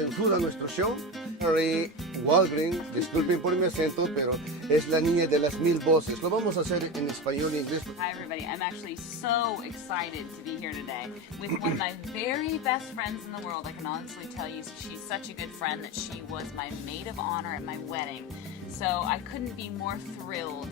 en Food a nuestro show. Kari Wahlgren, disculpen por mi acento, pero es la niña de las 1000 voces. Lo vamos a hacer en español e inglés. Hi everybody, I'm actually so excited to be here today with one of my very best friends in the world. I can honestly tell you she's such a good friend that she was my maid of honor at my wedding. So I couldn't be more thrilled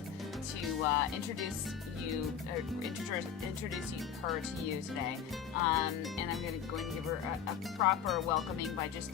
to introduce her to you today. And I'm going to give her a proper welcoming by just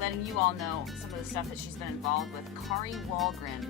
letting you all know some of the stuff that she's been involved with. Kari Wahlgren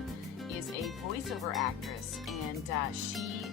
is a voiceover actress, and she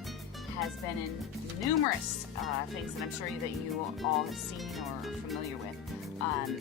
has been in numerous things that I'm sure that you all have seen or are familiar with.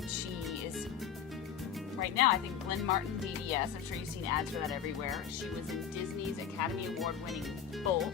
She is right now, I think, Glenn Martin DDS. I'm sure you've seen ads for that everywhere. She was in Disney's Academy Award-winning Bolt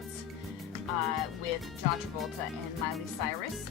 with John Travolta and Miley Cyrus.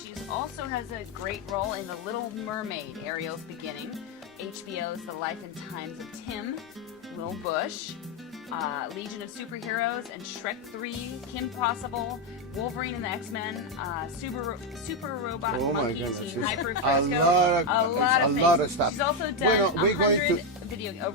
She also has a great role in The Little Mermaid, Ariel's Beginning, HBO's The Life and Times of Tim, Will Bush, Legion of Superheroes, and Shrek 3, Kim Possible, Wolverine and the X-Men, Super Robot Monkey Team, Hyper Frisco, a lot of stuff. She's also done over 100 video games.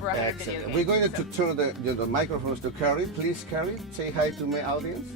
We're going to turn the microphones to Kari. Please, Kari, say hi to my audience.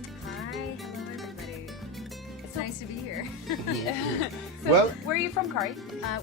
Hi, hello everybody. It's nice to be here. So, well, where are you from, Kari?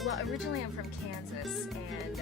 Well, originally I'm from Kansas and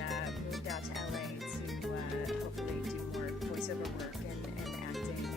moved out to LA to hopefully do more voiceover work and acting,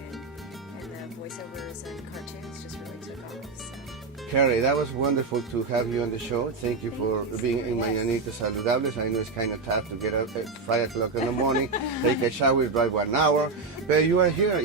and the voiceovers and cartoons just really took off. So. Kari, that was wonderful to have you on the show. Thank you for being in Mañanitas Saludables. I know it's kind of tough to get up at 5 o'clock in the morning, take a shower, drive 1 hour, but you are here,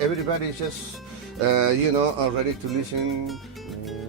everybody is just, ready to listen.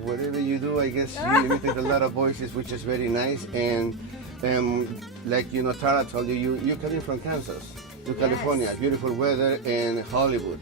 Whatever you do, I guess you imitate a lot of voices, which is very nice. And like Tara told you, you're coming from Kansas to California, beautiful weather, and Hollywood.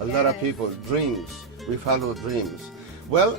A lot of people, dreams. We follow dreams. Well,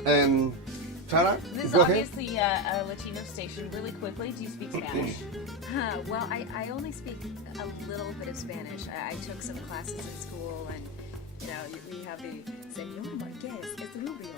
Tara, this is go obviously a Latino station. Really quickly, do you speak Spanish? Well, I only speak a little bit of Spanish. I took some classes in school, and we have the Señor Marquez es rubio.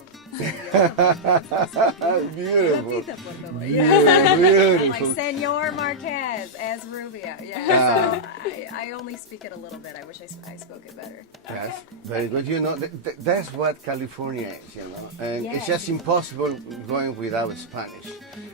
Beautiful. Yeah. Beautiful. Like Señor Marquez as Rubio. Yeah. So I only speak it a little bit. I wish I spoke it better. Yes, very good. That's what California is, and it's just impossible going without Spanish.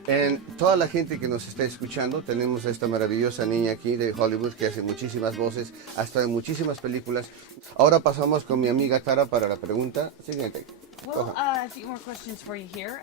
And toda la gente que nos está escuchando, tenemos a esta maravillosa niña aquí de Hollywood que hace muchísimas voces, hasta en muchísimas películas. Ahora pasamos con mi amiga Tara para la pregunta siguiente. Well, a few more questions for you here.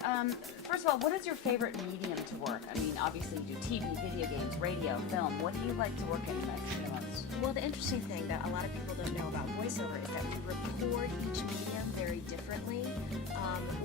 First of all, what is your favorite medium to work? I mean, obviously you do TV, video games, radio, film. What do you like to work in the most? Well, the interesting thing that a lot of people don't know about voiceover is that we record each medium very differently.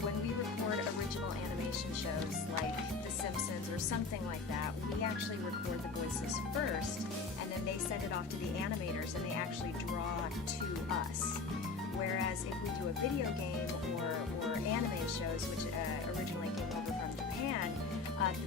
When we record original animation shows like The Simpsons or something like that, we actually record the voices first, and then they send it off to the animators, and they actually draw to us. Whereas if we do a video game or anime shows, which originally came over from Japan,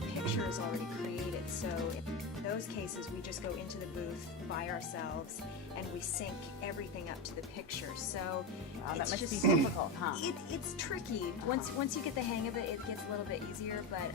the picture is already created. So in those cases, we just go into the booth by ourselves and we sync everything up to the picture. So that must be difficult, huh? It's tricky. Once you get the hang of it, it gets a little bit easier, but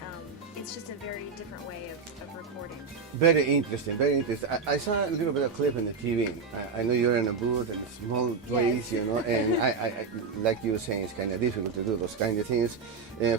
it's just a very different way of recording. Very interesting, very interesting. I saw a little bit of clip in the TV. I know you're in a booth in a small place, and I like you were saying, it's kind of difficult to do those kind of things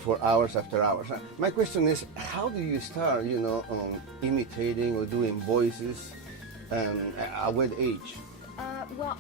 for hours after hours. My question is, how do you start, imitating or doing voices at what age? Well,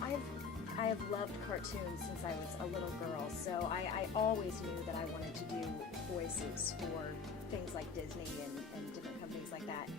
I have loved cartoons since I was a little girl, so I always knew that I wanted to do voices for things like Disney and different companies like that.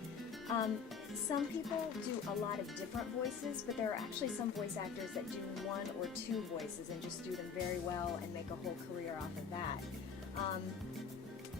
Some people do a lot of different voices, but there are actually some voice actors that do 1 or 2 voices and just do them very well and make a whole career off of that.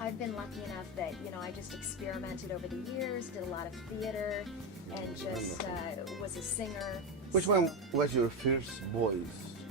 I've been lucky enough that, I just experimented over the years, did a lot of theater, and just was a singer. Which one was your first voice?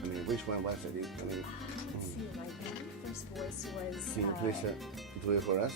I mean, which one was it? Let's see, my very first voice was... Can you please do it for us?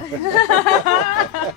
I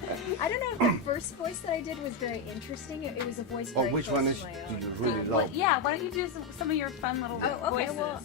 don't know if the first voice that I did was very interesting. It was a voice very which close one to is my do own. you really Well, love? yeah, why don't you do some of your fun little Oh, okay. voices? Well,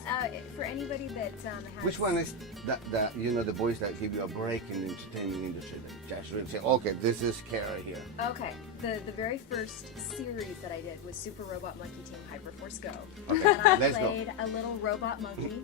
for anybody that has Which one is that you know the voice that give you a break in the entertainment industry? That just really say, okay, this is Kara here. Okay, the very first series that I did was Super Robot Monkey Team Hyperforce Go. Okay, And I let's go. played a little robot monkey,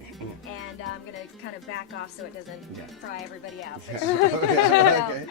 and I'm gonna kind of back off so it doesn't Yeah. fry everybody out. But Okay.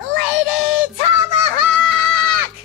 Lady Tomahawk!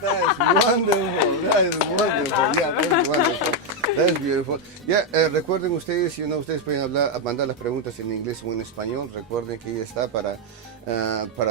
That's wonderful. That is wonderful. Yeah, that's wonderful. That's beautiful. Ya, recuerden ustedes, si no, ustedes pueden mandar las preguntas en inglés o en español. Recuerden que ella está para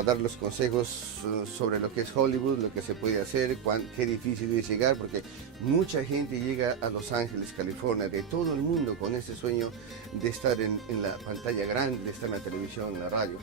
dar los consejos sobre lo que es Hollywood, lo que se puede hacer, qué difícil es llegar, porque mucha gente llega a Los Ángeles, California, de todo el mundo con ese sueño de estar en la pantalla grande, de estar en la televisión, en la radio.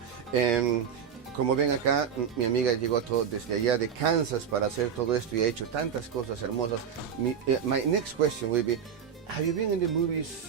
Como ven acá, mi amiga llegó desde allá de Kansas para hacer todo esto y ha hecho tantas cosas hermosas. My next question will be, have you been in the movies,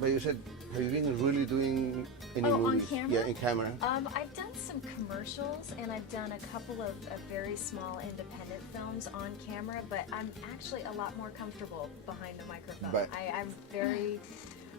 but you said, have you been really doing any On movies? camera? Yeah, in camera. I've done some commercials and I've done a couple of very small independent films on camera, but I'm actually a lot more comfortable behind the microphone. But-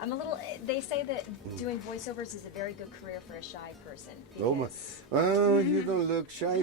I'm a little. They say that doing voiceovers is a very good career for a shy person. Oh my! Because Oh, you don't look shy,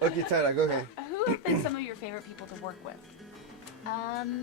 Okay, Tara, go ahead. Who have been some of your favorite people to work with?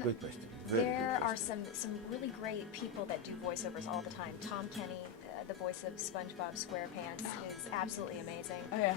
Good question. Very there good are question. some really great people that do voiceovers all the time. Tom Kenny, the voice of SpongeBob SquarePants, is absolutely amazing. Oh yeah.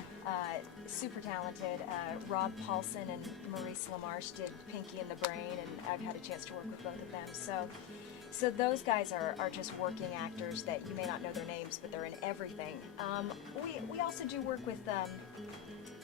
Super talented. Rob Paulson and Maurice LaMarche did Pinky and the Brain, and I've had a chance to work with both of them. So those guys are just working actors that you may not know their names, but they're in everything. We also do work with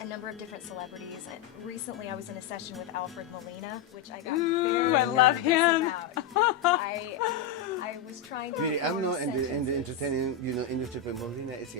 a number of different celebrities. Recently, I was in a session with Alfred Molina, which I got very I love nervous him. about. I was trying to. Really, I'm form not in the sentences. entertaining, industry, but Molina is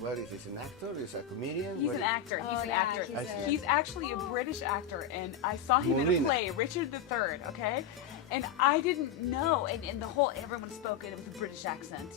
what is he? An actor? Is a comedian? He's What an is- actor. He's Oh, an yeah, actor. he's He's actually a British actor, and I saw him in a Molina. play, Richard III. Okay, and I didn't know, and the whole everyone spoke it with a British accent,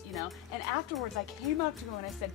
And afterwards, I came up to him and I said,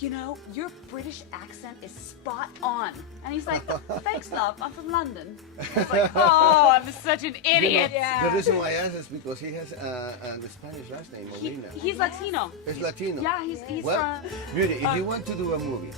your British accent is spot on. And he's like, thanks, love. I'm from London. I was like, oh, I'm such an idiot. The reason why I asked is because he has the Spanish last name, Molina. He's Latino. It's Latino. Yeah, he's Well, from. Beauty, if you want to do a movie,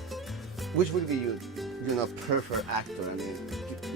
which would be your, preferred actor? I mean,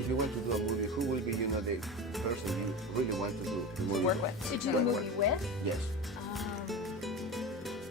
if you want to do a movie, who will be, the person you really want to do the movie Work with. To do a movie with. Yes.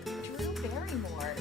Drew Barrymore.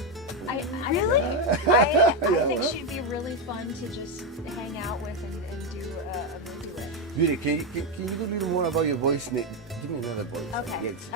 I Really? I think she'd be really fun to just hang out with and do a movie with. Beauty, can you do a little more about your voice? Give me another voice. Okay. Yes.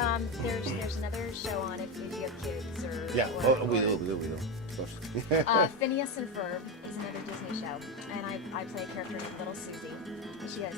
There's another show on if you have kids or. Yeah. or- We or- do. Of course. Phineas and Ferb is another Disney show, and I play a character named Little Susie. And she goes,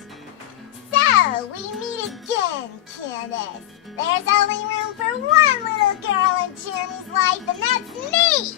So, we meet again, Candace. There's only room for one little girl in Jeremy's life, and that's me!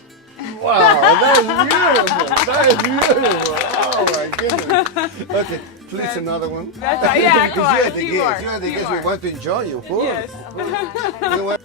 Wow, that's beautiful. That is beautiful. Oh my goodness. Okay, please another one. That's yeah, come Because on. you had the Few guess. more, You had the few guess. more. We want to enjoy you, of course. Yes. oh my gosh, You know what?